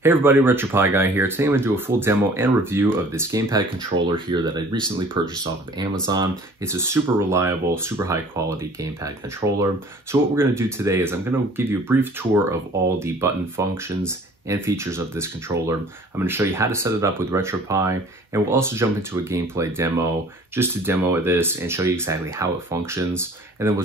Hey everybody, Retropie guy here. Today I'm going to do a full demo and review of this Gamepad controller here that I recently purchased off of Amazon. It's a super reliable, super high quality Gamepad controller. So what we're going to do today is I'm going to give you a brief tour of all the button functions and features of this controller. I'm going to show you how to set it up with Retropie, and we'll also jump into a gameplay demo just to demo this and show you exactly how it functions. And then we'll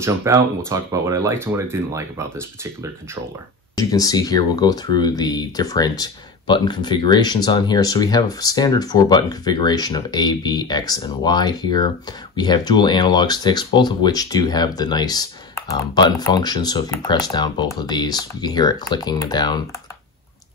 jump out and we'll talk about what I liked and what I didn't like about this particular controller. As you can see here, we'll go through the different button configurations on here. So we have a standard 4-button configuration of A, B, X, and Y here. We have dual analog sticks, both of which do have the nice button function. So if you press down both of these, you can hear it clicking down.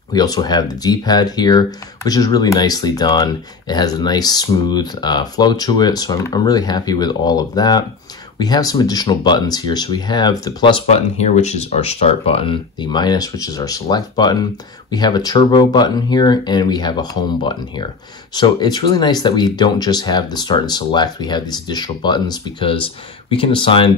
We also have the D-pad here, which is really nicely done. It has a nice smooth flow to it, so I'm really happy with all of that. We have some additional buttons here. So we have the plus button here, which is our start button, the minus, which is our select button. We have a turbo button here, and we have a home button here. So it's really nice that we don't just have the start and select. We have these additional buttons because we can assign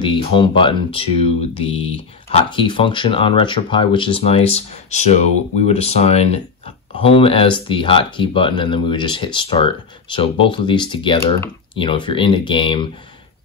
the home button to the hotkey function on Retropie, which is nice. So we would assign home as the hotkey button, and then we would just hit start. So both of these together, you know, if you're in a game,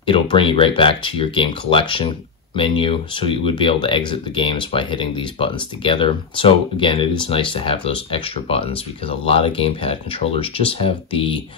it'll bring you right back to your game collection menu. So you would be able to exit the games by hitting these buttons together. So again, it is nice to have those extra buttons because a lot of gamepad controllers just have the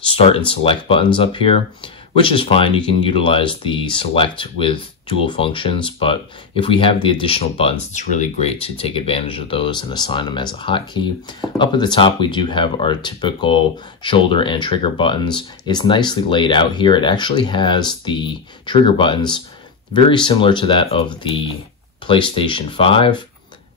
start and select buttons up here, which is fine. You can utilize the select with dual functions, but if we have the additional buttons, it's really great to take advantage of those and assign them as a hotkey. Up at the top, we do have our typical shoulder and trigger buttons. It's nicely laid out here. It actually has the trigger buttons very similar to that of the PlayStation 5.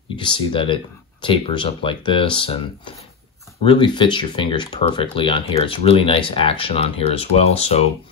You can see that it tapers up like this and really fits your fingers perfectly on here. It's really nice action on here as well. So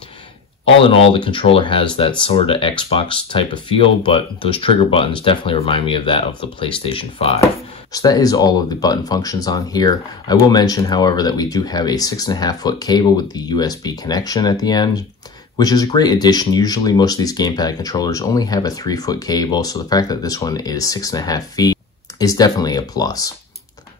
all in all, the controller has that sort of Xbox type of feel, but those trigger buttons definitely remind me of that of the PlayStation 5. So that is all of the button functions on here. I will mention, however, that we do have a 6.5-foot cable with the USB connection at the end, which is a great addition. Usually most of these gamepad controllers only have a 3-foot cable, so the fact that this one is 6.5 feet is definitely a plus.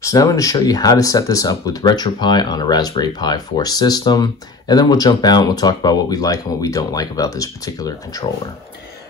So now I'm going to show you how to set this up with Retropie on a Raspberry Pi 4 system, and then we'll jump out and we'll talk about what we like and what we don't like about this particular controller.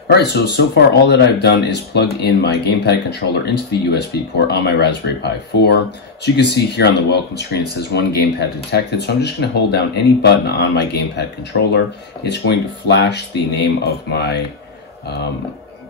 Alright, so far all that I've done is plug in my Gamepad controller into the USB port on my Raspberry Pi 4. So you can see here on the welcome screen it says 1 gamepad detected, so I'm just going to hold down any button on my Gamepad controller. It's going to flash the name of my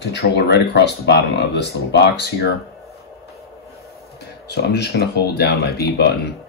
controller right across the bottom of this little box here. So I'm just going to hold down my B button,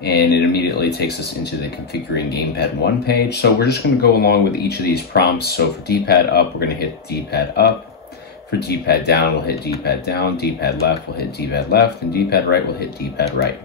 and it immediately takes us into the configuring Gamepad 1 page. So we're just going to go along with each of these prompts. So for D-pad up, we're going to hit D-pad up. For D-pad down, we'll hit D-pad down. D-pad left, we'll hit D-pad left. And D-pad right, we'll hit D-pad right.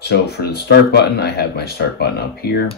So for the start button, I have my start button up here.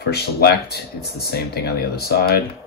For select, it's the same thing on the other side.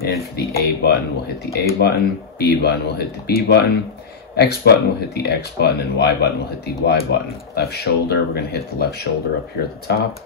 And for the A button, we'll hit the A button. B button, we'll hit the B button. X button will hit the X button, and Y button will hit the Y button. Left shoulder, we're going to hit the left shoulder up here at the top.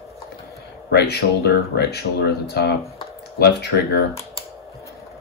Right shoulder at the top. Left trigger,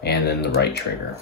and then the right trigger.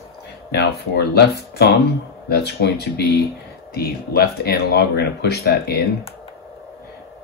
Now for left thumb, that's going to be the left analog. We're going to push that in.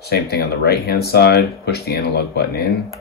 Same thing on the right hand side, push the analog button in.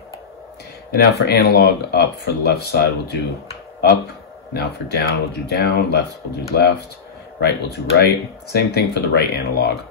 And now for analog up, for the left side, we'll do up. Now for down, we'll do down. Left, we'll do left. Right, we'll do right. Same thing for the right analog.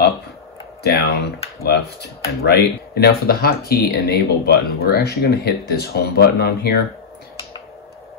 Up, down, left, and right. And now for the hotkey enable button, we're actually going to hit this home button on here.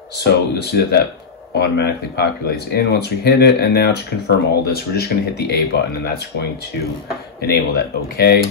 So you'll see that that automatically populates in once we hit it. And now to confirm all this, we're just going to hit the A button, and that's going to enable that OK.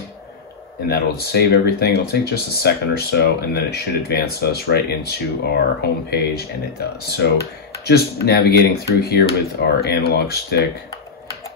And that'll save everything. It'll take just a second or so, and then it should advance us right into our home page, and it does. So just navigating through here with our analog stick,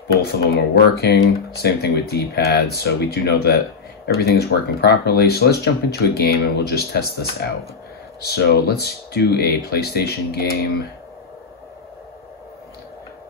both of them are working. Same thing with D-pad, so we do know that everything is working properly. So let's jump into a game and we'll just test this out. So let's do a PlayStation game.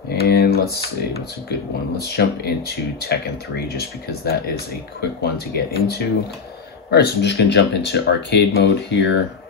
And let's see, what's a good one? Let's jump into Tekken 3 just because that is a quick one to get into. All right, so I'm just gonna jump into arcade mode here.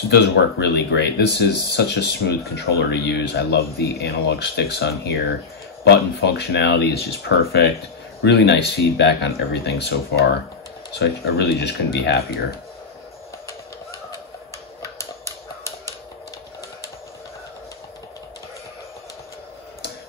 So it does work really great. This is such a smooth controller to use. I love the analog sticks on here. Button functionality is just perfect. Really nice feedback on everything so far. So I really just couldn't be happier.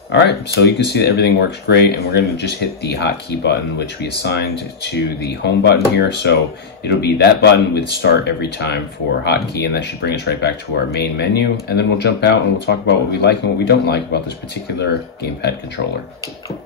All right, so you can see that everything works great, and we're gonna just hit the hotkey button, which we assigned to the home button here. So it'll be that button with start every time for hotkey, and that should bring us right back to our main menu. And then we'll jump out and we'll talk about what we like and what we don't like about this particular gamepad controller. All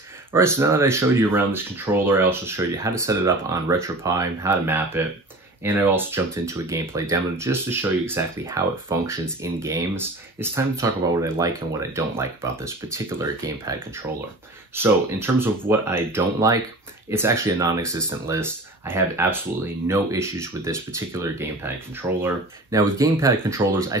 right, so now that I showed you around this controller, I also showed you how to set it up on Retropie, how to map it, and I also jumped into a gameplay demo just to show you exactly how it functions in games. It's time to talk about what I like and what I don't like about this particular gamepad controller. So in terms of what I don't like, it's actually a non-existent list. I have absolutely no issues with this particular gamepad controller. Now with gamepad controllers, I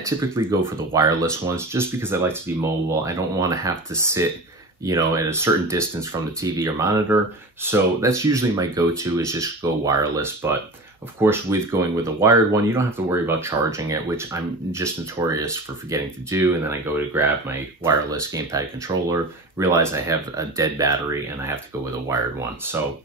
typically go for the wireless ones just because I like to be mobile. I don't want to have to sit, you know, at a certain distance from the TV or monitor. So that's usually my go-to, is just go wireless. But of course, with going with a wired one, you don't have to worry about charging it, which I'm just notorious for forgetting to do. And then I go to grab my wireless gamepad controller, realize I have a dead battery, and I have to go with a wired one. So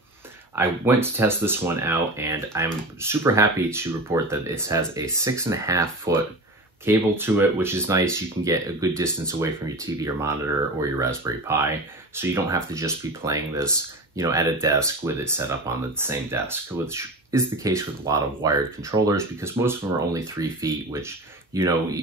I went to test this one out, and I'm super happy to report that it has a 6.5 foot cable to it, which is nice. You can get a good distance away from your TV or monitor or your Raspberry Pi. So you don't have to just be playing this, you know, at a desk with it set up on the same desk, which is the case with a lot of wired controllers, because most of them are only 3 feet, which, you know,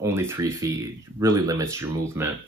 only 3 feet really limits your movement,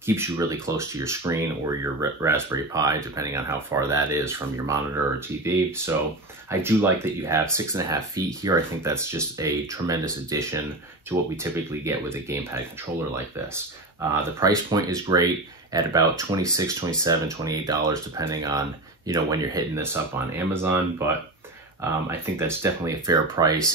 keeps you really close to your screen or your Raspberry Pi, depending on how far that is from your monitor or TV. So I do like that you have 6.5 feet here. I think that's just a tremendous addition to what we typically get with a gamepad controller like this. The price point is great at about $26, $27, $28, depending on, you know, when you're hitting this up on Amazon. But I think that's definitely a fair price,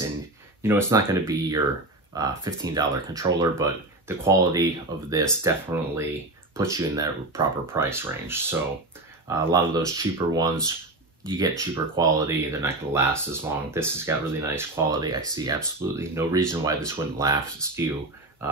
and you know, it's not going to be your $15 controller, but the quality of this definitely puts you in that proper price range. So a lot of those cheaper ones, you get cheaper quality, they're not going to last as long. This has got really nice quality. I see absolutely no reason why this wouldn't last you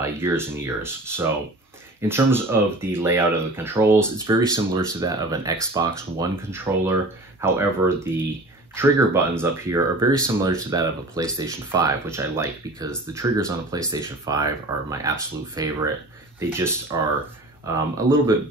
years and years. So in terms of the layout of the controls, it's very similar to that of an Xbox One controller. However, the trigger buttons up here are very similar to that of a PlayStation 5, which I like because the triggers on a PlayStation 5 are my absolute favorite. They just are a little bit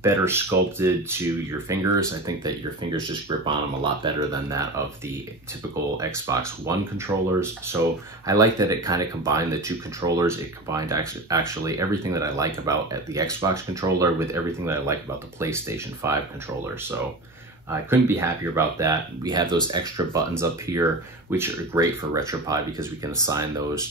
better sculpted to your fingers. I think that your fingers just grip on them a lot better than that of the typical Xbox One controllers. So I like that it kind of combined the two controllers. It combined actually everything that I like about the Xbox controller with everything that I like about the PlayStation 5 controller. So I couldn't be happier about that. We have those extra buttons up here, which are great for Retropie because we can assign those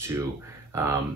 to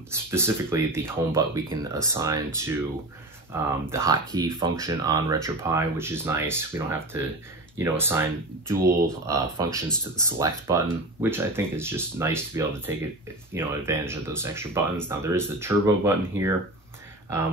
specifically the home button. We can assign to the hotkey function on Retropie, which is nice. We don't have to, you know, assign dual functions to the select button, which I think is just nice to be able to take it, you know, advantage of those extra buttons. Now there is the turbo button here,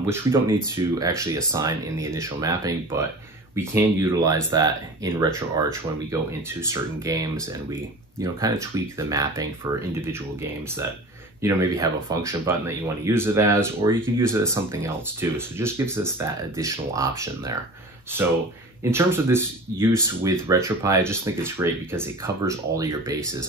which we don't need to actually assign in the initial mapping, but we can utilize that in RetroArch when we go into certain games and we, you know, kind of tweak the mapping for individual games that, you know, maybe have a function button that you want to use it as, or you can use it as something else too. So it just gives us that additional option there. So in terms of this use with Retropie, I just think it's great because it covers all of your bases.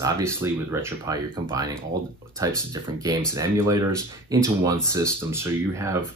Obviously with Retropie, you're combining all types of different games and emulators into one system. So you have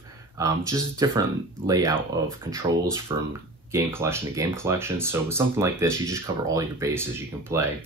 just a different layout of controls from game collection to game collection. So with something like this, you just cover all your bases. You can play,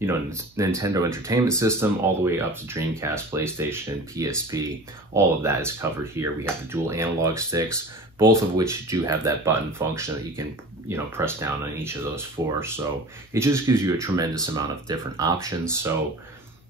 you know, Nintendo Entertainment System all the way up to Dreamcast, PlayStation, PSP. All of that is covered here. We have the dual analog sticks, both of which do have that button function that you can, you know, press down on each of those four. So it just gives you a tremendous amount of different options. So,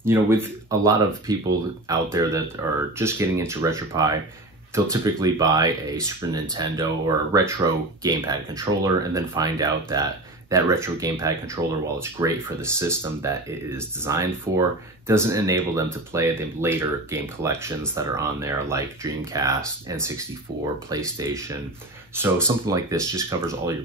you know, with a lot of people out there that are just getting into Retropie, they'll typically buy a Super Nintendo or a retro gamepad controller and then find out that that retro gamepad controller, while it's great for the system that it is designed for, doesn't enable them to play the later game collections that are on there, like Dreamcast, N64, PlayStation. So something like this just covers all your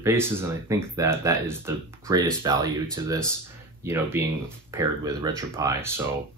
bases, and I think that that is the greatest value to this, you know, being paired with Retropie. So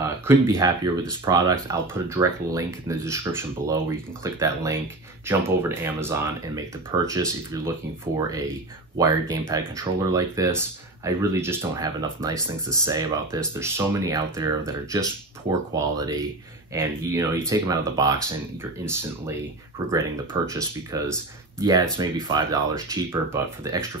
Couldn't be happier with this product. I'll put a direct link in the description below where you can click that link, jump over to Amazon and make the purchase if you're looking for a wired gamepad controller like this. I really just don't have enough nice things to say about this. There's so many out there that are just poor quality, and you take them out of the box and you're instantly regretting the purchase because yeah, it's maybe $5 cheaper, but for the extra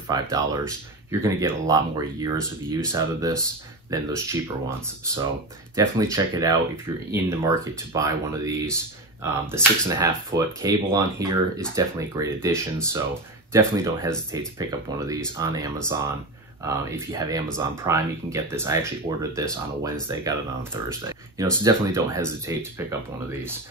$5, you're gonna get a lot more years of use out of this than those cheaper ones. So definitely check it out if you're in the market to buy one of these. The 6.5-foot cable on here is definitely a great addition. So definitely don't hesitate to pick up one of these on Amazon. If you have Amazon Prime, you can get this. I actually ordered this on a Wednesday, got it on a Thursday. So definitely don't hesitate to pick up one of these.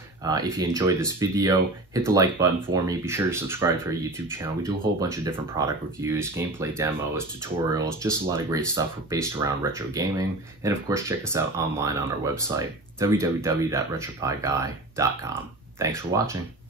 If you enjoyed this video, hit the like button for me. Be sure to subscribe to our YouTube channel. We do a whole bunch of different product reviews, gameplay demos, tutorials, just a lot of great stuff based around retro gaming. And of course, check us out online on our website, www.retropieguy.com. Thanks for watching.